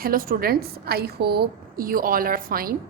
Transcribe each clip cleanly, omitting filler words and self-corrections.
Hello students, I hope you all are fine.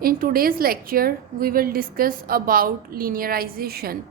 In today's lecture, we will discuss about linearization.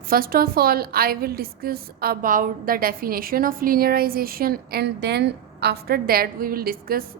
First of all, I will discuss about the definition of linearization, and then after that we will discuss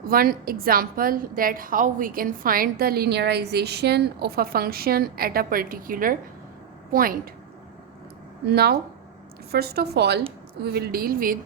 one example that how we can find the linearization of a function at a particular point. Now, first of all, we will deal with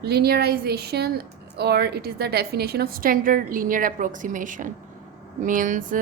linearization, or it is the definition of standard linear approximation. Means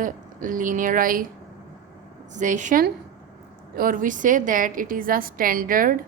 linearization, or we say that it is a standard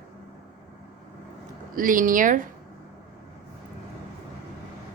linear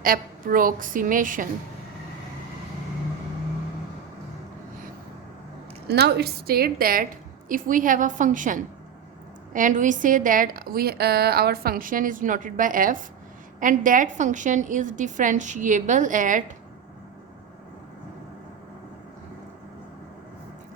approximation. Now it states that if we have a function and we say that our function is denoted by f, and that function is differentiable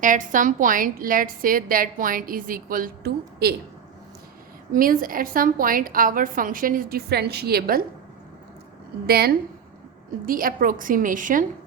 at some point, let's say that point is equal to a. Means at some point our function is differentiable, then the approximation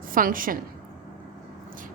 function,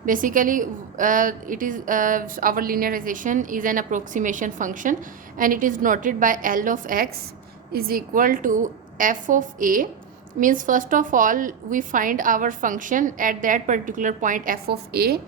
basically it is our linearization is an approximation function, and it is noted by L of x is equal to f of a. Means first of all we find our function at that particular point f of a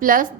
plus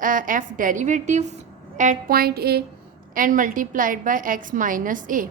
f derivative at point a and multiplied by x minus a.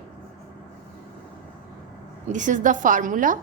This is the formula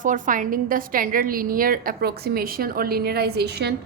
for finding the standard linear approximation or linearization,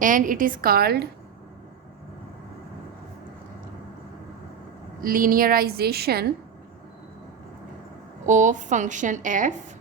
and it is called linearization of function f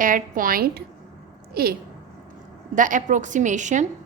at point a. The approximation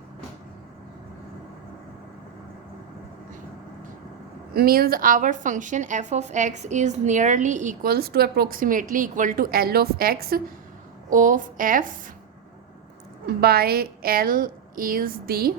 means our function f of x is nearly equals to approximately equal to L of x of f by L is the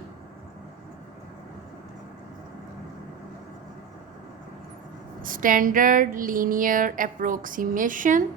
standard linear approximation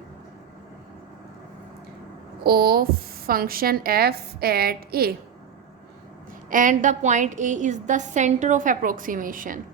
of function f at a, and the point a is the center of approximation.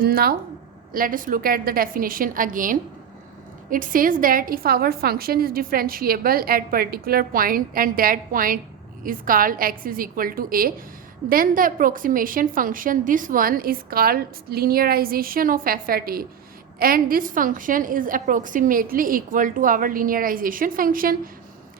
Now let us look at the definition again. It says that if our function is differentiable at particular point and that point is called x is equal to a, then the approximation function, this one is called linearization of f at a, and this function is approximately equal to our linearization function,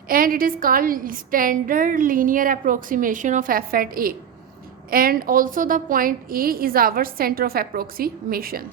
and it is called standard linear approximation of f at a, and also the point a is our center of approximation.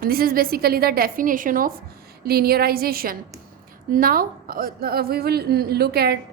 This is basically the definition of linearization. Now we will look at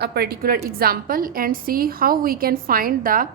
a particular example and see how we can find the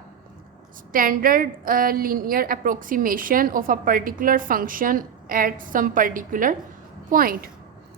standard linear approximation of a particular function at some particular point.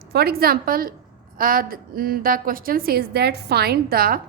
For example, the question says that find the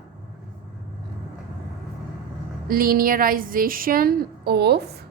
linearization of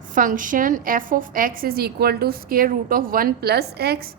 function f of x is equal to square root of 1 plus x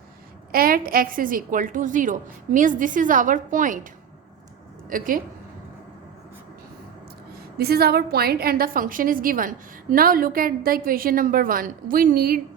at x is equal to 0. Means this is our point. Okay, this is our point and the function is given. Now look at the equation number 1. We need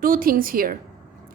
two things here: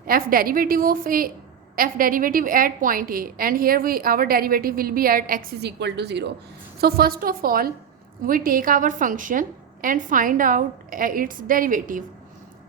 f derivative of a, f derivative at point a, and here our derivative will be at x is equal to 0. So first of all we take our function and find out its derivative.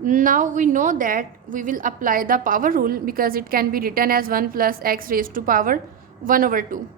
Now we know that we will apply the power rule, because it can be written as 1 plus x raised to power 1 over 2,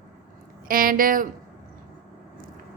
and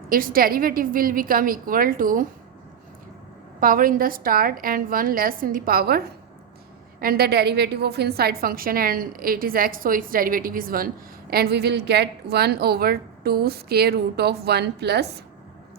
its derivative will become equal to power in the start and 1 less in the power, and the derivative of inside function, and it is x, so its derivative is 1, and we will get 1 over 2 square root of 1 plus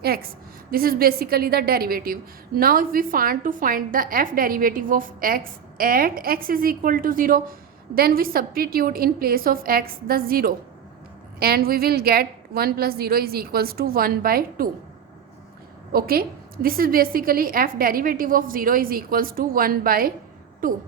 x. This is basically the derivative. Now if we want to find the f derivative of x at x is equal to 0, then we substitute in place of x the 0, and we will get 1 plus 0 is equals to 1 by 2. Okay, this is basically f derivative of 0 is equals to 1 by 2.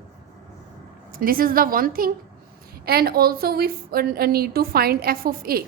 This is the one thing. And also we need to find f of a,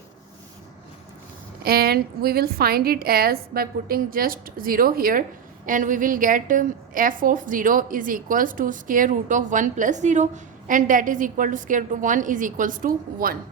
and we will find it as by putting just 0 here, and we will get f of 0 is equals to square root of 1 plus 0, and that is equal to square root of 1 is equals to 1,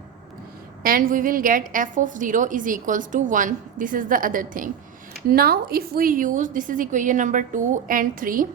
and we will get f of 0 is equals to 1. This is the other thing. Now if we use, this is equation number 2 and 3.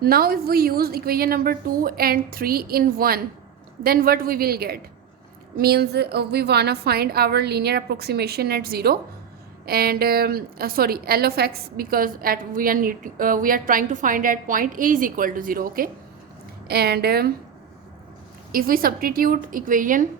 Now if we use equation number 2 and 3 in 1, then what we will get? Means we wanna find our linear approximation at 0, and sorry, L of x, because at we are trying to find at point a is equal to 0. Okay, and if we substitute equation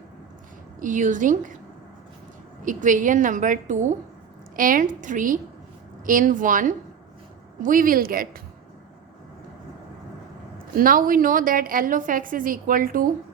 using equation number 2 and 3 in 1, we will get, now we know that L of x is equal to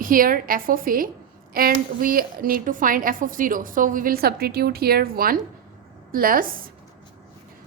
here f of a, and we need to find f of 0, so we will substitute here 1 plus,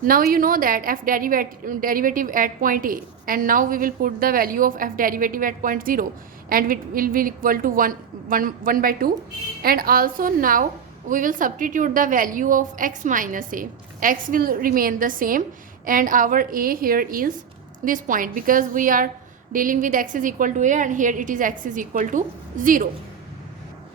now you know that f derivative at point a, and now we will put the value of f derivative at point 0, and it will be equal to 1 by 2. And also now we will substitute the value of x minus a. X will remain the same, and our a here is this point, because we are dealing with x is equal to a, and here it is x is equal to 0.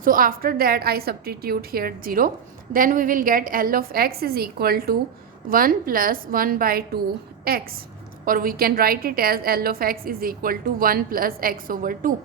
So after that I substitute here 0, then we will get L of x is equal to 1 plus 1 by 2 x, or we can write it as L of x is equal to 1 plus x over 2.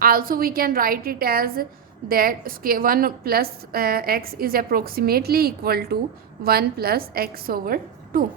Also we can write it as that 1 plus x is approximately equal to 1 plus x over 2,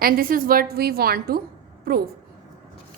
and this is what we want to prove,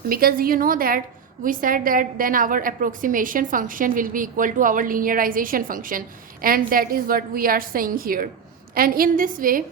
because you know that we said that then our approximation function will be equal to our linearization function, and that is what we are saying here. And in this way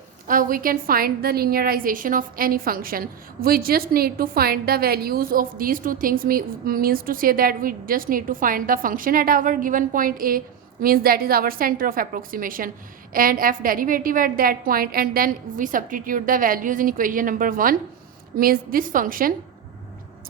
we can find the linearization of any function. We just need to find the values of these two things, means to say that we just need to find the function at our given point a, means that is our center of approximation, and f derivative at that point, and then we substitute the values in equation number 1, means this function,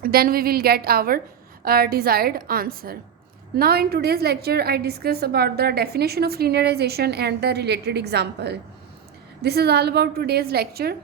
then we will get our desired answer. Now in today's lecture I discuss about the definition of linearization and the related example. This is all about today's lecture.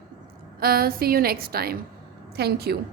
See you next time. Thank you.